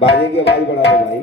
बाजे की आवाज बढ़ा दो भाई।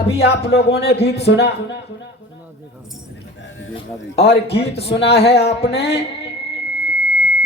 अभी आप लोगों ने गीत सुना और गीत सुना है आपने,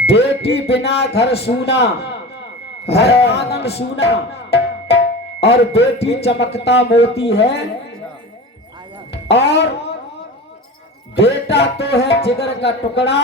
बेटी बिना घर सूना घर आंगन सूना, और बेटी चमकता मोती है, और बेटा तो है जिगर का टुकड़ा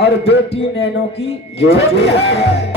और बेटी नैनों की ज्योति है।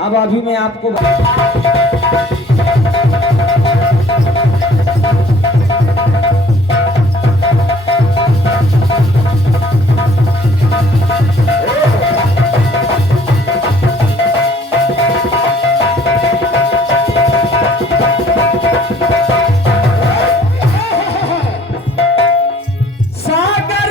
अब अभी मैं आपको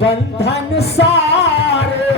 बंधन सारे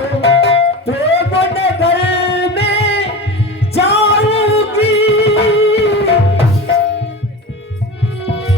प्रेम नगर में जाऊंगी,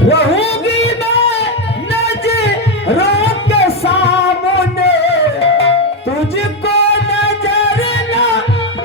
रहूंगी मैं नजरों के सामने, तुझको नजर न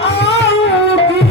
आऊंगी।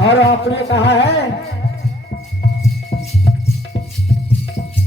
और आपने कहा है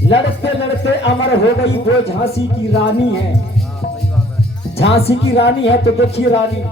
लड़ते लड़ते अमर हो गई वो झांसी की रानी है। झांसी की रानी है तो देखिए रानी,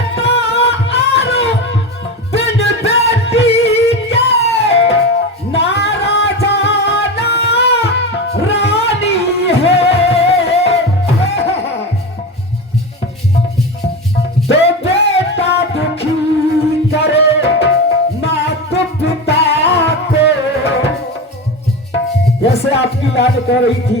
जैसे आपकी लाल कह रही थी,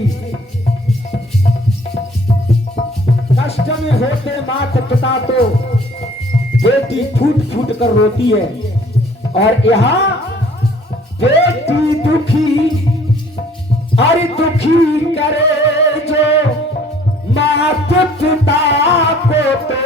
कष्ट में होते मात पिता तो बेटी फूट फूट कर रोती है, और यहाँ बेटी दुखी अरे दुखी करे जो मात पिता को तो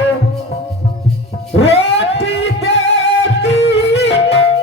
रोटी देती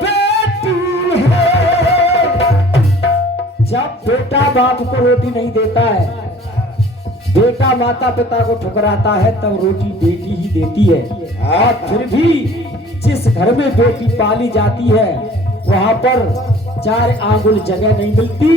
बेटी है। जब बेटा बाप को रोटी नहीं देता है, बेटा माता पिता को ठुकराता है, तब रोटी बेटी ही देती है। और फिर भी जिस घर में बेटी पाली जाती है वहां पर 4 आंगुल जगह नहीं मिलती,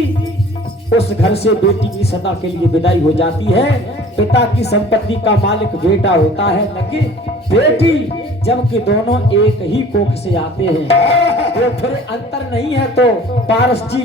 उस घर से बेटी की सदा के लिए विदाई हो जाती है। पिता की संपत्ति का मालिक बेटा होता है न कि बेटी, जबकि दोनों एक ही कोख से आते हैं। तो फिर अंतर नहीं है तो पारस जी,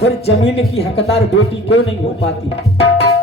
फिर जमीन की हकदार बेटी क्यों नहीं हो पाती?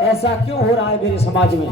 ऐसा क्यों हो रहा है मेरे समाज में?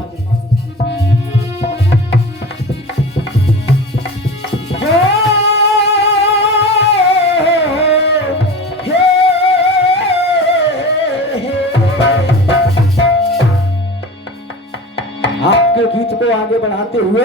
आपके गीत को आगे बढ़ाते हुए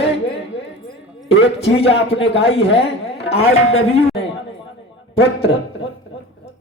एक चीज आपने गाई है, आई लव यू। पुत्र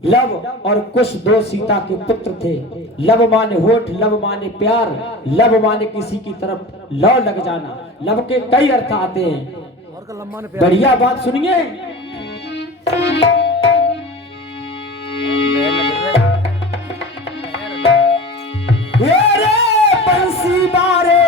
लव और कुश 2 सीता के पुत्र थे। लव माने होठ, लव माने प्यार, लव माने किसी की तरफ लव लग जाना। लव के कई अर्थ आते हैं, बढ़िया बात सुनिए। बंसी बारे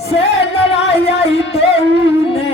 से लड़ाई आई तूने,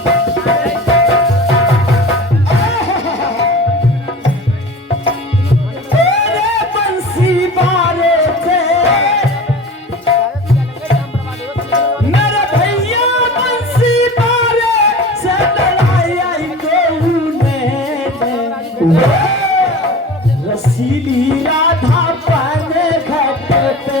रसीली राधा पाने घटते।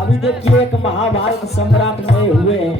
अभी देखिए एक महाभारत सम्राट नए हुए हैं,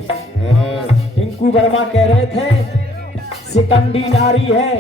टिंकू वर्मा कह रहे थे सिकंदी नारी है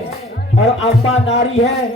और अम्बा नारी है,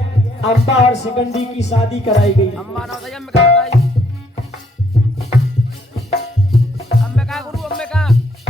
अम्बा और सिकंदी की शादी कराई गई।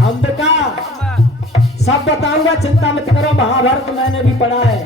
अम्बिका सब बताऊंगा, चिंता मत करो, महाभारत मैंने भी पढ़ा है।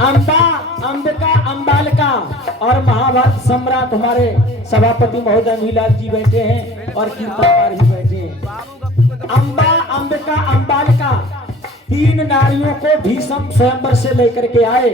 अम्बा, अंबिका, अम्बालिका और महाभारत सम्राट हमारे सभापति महोदय मीलाल जी बैठे हैं और कीर्तनकार भी बैठे हैं। अम्बा, अंबिका, अम्बालिका 3 नारियों को भीष्म स्वयंवर से लेकर के आए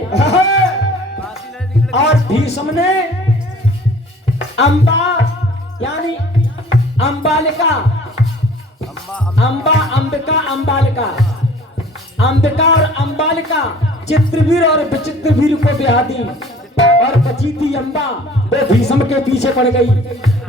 और भीष्म ने अम्बा यानी अम्बालिका, अम्बा, अंबिका, अम्बालिका, अंबिका और अम्बालिका चित्रवीर और विचित्रवीर को ब्याह दी और बची थी अम्बा, वो भीष्म के पीछे पड़ गई।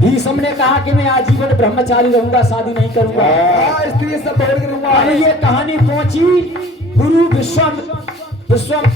भीष्म ने कहा कि मैं आजीवन ब्रह्मचारी रहूंगा, शादी नहीं करूंगा, स्त्री से बोल करूंगा। और ये कहानी पहुंची गुरु विश्व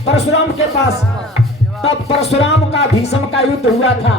परशुराम के पास। तब परशुराम का भीष्म का युद्ध हुआ था।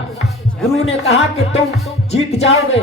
गुरु ने कहा कि तुम जीत जाओगे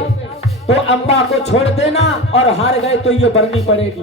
तो अम्बा को छोड़ देना और हार गए तो ये बरनी पड़ेगी।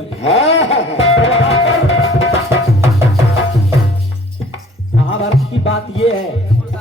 महाभारत की बात ये है।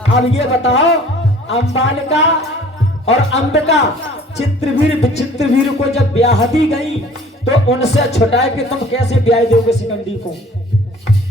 अब ये बताओ, अम्बालिका और अंबिका चित्रवीर विचित्रवीर को जब ब्याह दी गई तो उनसे छुटाए कि तुम कैसे ब्याह दोगे सिकंदी को?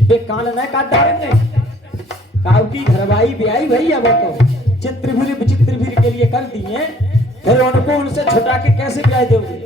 वे कान न काट डालेंगे, काऊ की घरवाई ब्याही भई। अब तो चित्रवीर विचित्रवीर के लिए कर दिए, फिर उनको उनसे छुटा के कैसे ब्याह दोगे?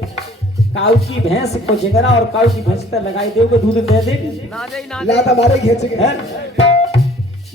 काऊ की भैंस को जिगरा और काऊ की भैंस पर लगाई दोगे, दूध दे देगी ना हमारे घेच के।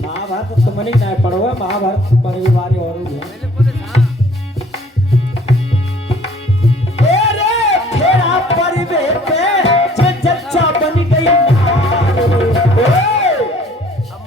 महाभारत तो मनी ना पढ़ो, महाभारत परिवार और बन गई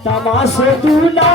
तमाशे दूल्हा।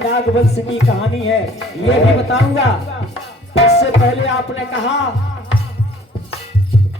नागवंश की कहानी है, ये भी बताऊंगा। इससे पहले आपने कहा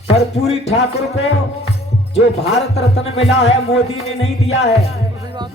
कर्पूरी ठाकुर को जो भारत रत्न मिला है मोदी ने नहीं दिया है।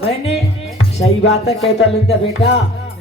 मैंने सही बात है कहता लिंदा बेटा,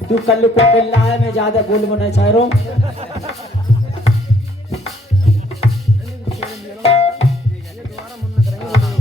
तू कल को मिलना है, मैं ज्यादा बोल नहीं चाह रहा हूँ।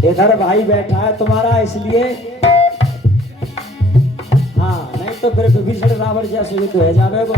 इधर भाई बैठा है तुम्हारा, इसलिए हाँ, नहीं तो फिर विभीषण रावण जैसे युद्ध हो जावे वो।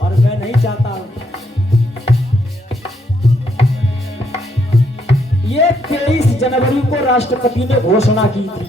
और मैं नहीं चाहता हूँ। ये 23 जनवरी को राष्ट्रपति ने घोषणा की थी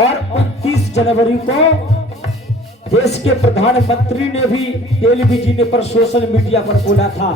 और 29 जनवरी को देश के प्रधानमंत्री ने भी टेलीविजन पर, सोशल मीडिया पर बोला था।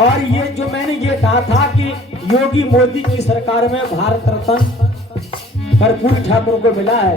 और ये जो मैंने ये कहा था कि योगी मोदी की सरकार में भारत रत्न कर्पूरी ठाकुर को मिला है,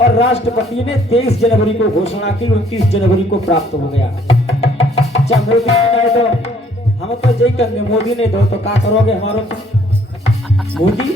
और राष्ट्रपति ने 23 जनवरी को घोषणा की, 29 जनवरी को प्राप्त हो गया। अच्छा मोदी ने तो हम तो जय करेंगे, मोदी ने दो तो क्या करोगे हमारो तो। मोदी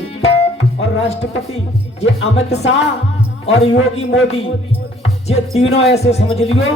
और राष्ट्रपति ये अमित शाह और योगी मोदी, ये तीनों ऐसे समझ लियो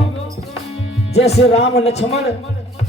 जैसे राम लक्ष्मण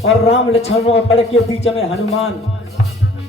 और राम लक्ष्मण और पड़ के बीच में हनुमान।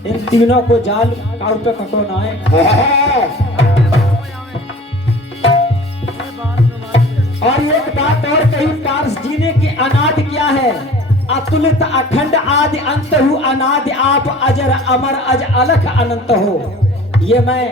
इन तीनों को जाल काट पे कटोना है। और एक बात और कही पारस जी ने कि अनादि क्या है? अतुलित अखंड आदि अंत हूँ अनादि, आप अजर अमर अज अलख अनंत हो। ये मैं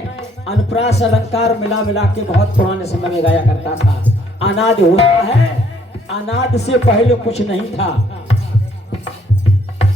अनुप्रास अलंकार मिला मिला के बहुत पुराने समय में गाया करता था। अनादि होता है, अनादि से पहले कुछ नहीं था।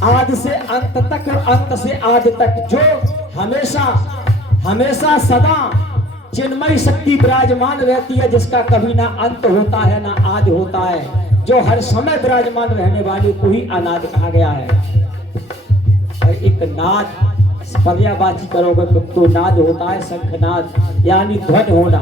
आदि से अंत तक और अंत से आदि तक जो हमेशा हमेशा सदा चिन्मय शक्ति विराजमान रहती है, जिसका कभी ना अंत होता है ना आदि होता है, जो हर समय विराजमान रहने वाले को ही अनादि कहा गया है। और एक नाद पर्यायवाची करोगे तो नाद होता है शंखनाद, यानी ध्वनि होना,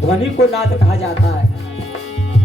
ध्वनि को नाद कहा जाता है।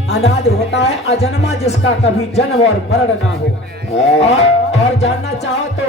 अनादि होता है अजन्मा, जिसका कभी जन्म और मरण ना हो। और जानना चाहो तो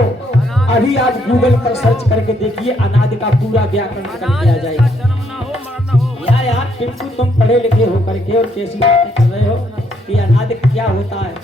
अभी आप गूगल पर सर्च करके देखिए, अनादि का पूरा व्याकरण निकल के आ जाएगा। यार टिंकू तुम पढ़े लिखे हो करके और कैसी बातें कर रहे हो कि अनादि क्या होता है?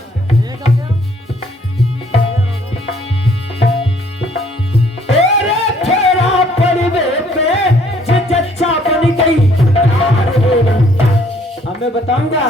अब मैं बताऊंगा।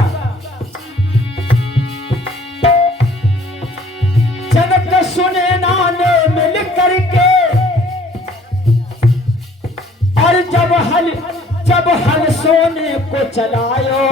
जनक सुने नाने मिल करके, और जब हल सोने को चलायो,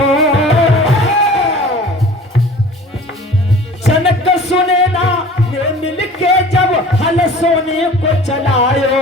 जनक सुने नाने मिल के जब हल सोने को चलायो,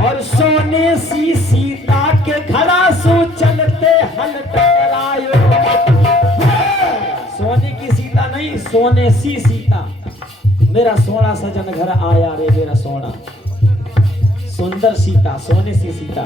और सोने सी सीता के घड़ा सो चलते हल टकरायो। सोने की सीता नहीं, सोने सी सीता। मेरा सोना सजन घर आया रे मेरा सोना, सुंदर सीता, सोने सी सीता।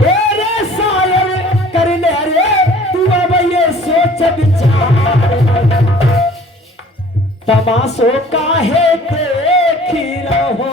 तेरे शायर कर ले रे तू अब ये सोच विचार, तमाशो काहे देख रहो,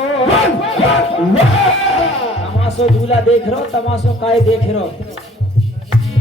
तमाशो झूला देख रहो, तमाशो काहे देख रहो।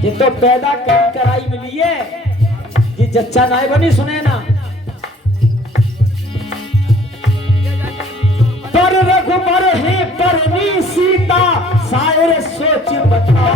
ये तो पैदा करी कराई मिली है, ये जच्चा नाई बनी सुने ना। पर रघुबर है परनी सीता, शायर सोच बताओ।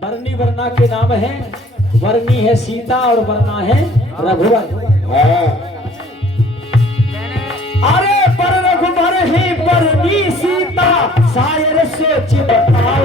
बरनी वरना के नाम है, वरनी है सीता और वरना है रघुवर। अरे पर रघुबर है परनी सीता, शायर सोच बताओ।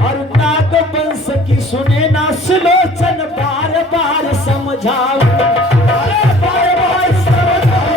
और नाग वंश की सुने ना सुलोचन, बार बार समझाओ। अरे बार बार समझाओ,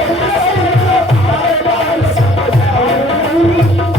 बार बार समझाओ।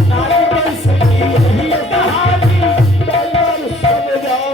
नाग वंश की यही कहानी, बार बार समझाओ।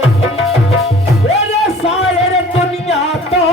मेरे शायर दुनिया तो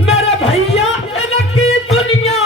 मेरे भैया इनकी दुनिया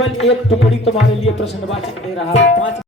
केवल एक टुकड़ी तुम्हारे लिए प्रश्नवाचक दे रहा है। 5